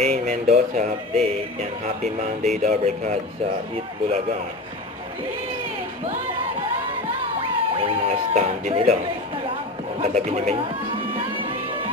May Mendoza update. Yan, happy Monday, Dabber Cats sa Eat Bulaga. Yung mga stand din nila. Ang katabi ni May.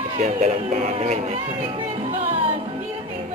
Kasi ang dalang pangalan ni May.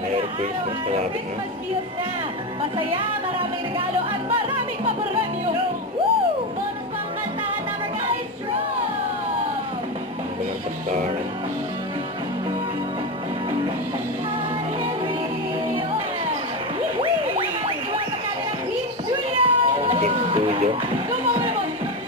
Merry Christmas, malapit na. Masaya, maraming regalo at maraming papremyo. Woo! Bonus pang kantahan na Mercado Strong! Naman sa staran. Team Studio.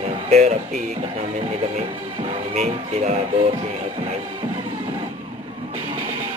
Yan, therapy, kasama nila May, sila Bossing at Mike.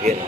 Yun.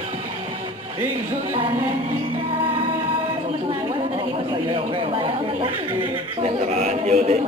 Yan, naka-anyo ulit.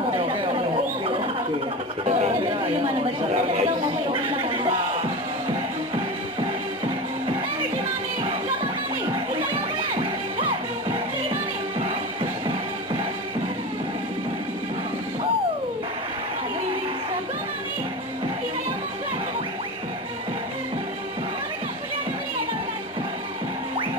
Sila May.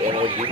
Energy.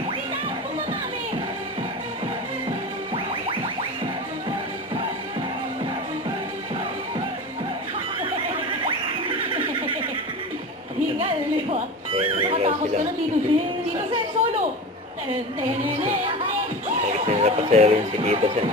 Hingal, di ba? Nakatakot ka na, Tito Sen. Tito Sen, solo! Kasi napasawin si Tito Sen.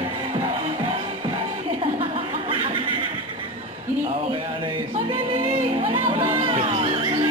Okay, ano is? Magaling! Wala!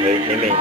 Wait ni May.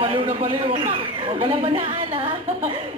Baliw na baliw. Wala ba naan, ha?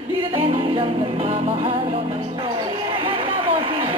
Di na tayo. Ilang nagmamahal ng Ganda, bossing.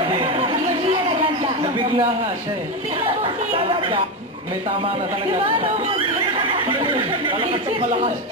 Magia na ganda. Nabigla nga siya eh. Bigla, bossing. Talaga. May tama na talaga. Di ba, no, bossing? Malakas ang malakas.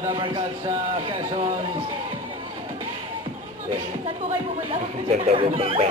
Dabber Cats sa Quezon. Saan po kayo pupunta? Saan ka pupunta?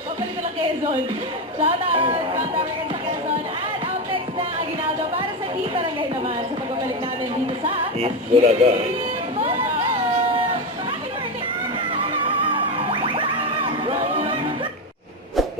Pabalik ka lang Quezon. Shout out! Dabber Cats sa Quezon. At up next na ang Aguinaldo para sa Barangay naman sa pagbabalik namin dito sa Eat Bulaga.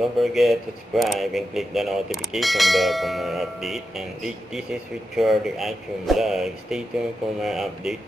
Don't forget to subscribe and click the notification bell for more update. And this is Richard, the Action Vlog. Stay tuned for more update.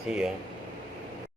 See ya.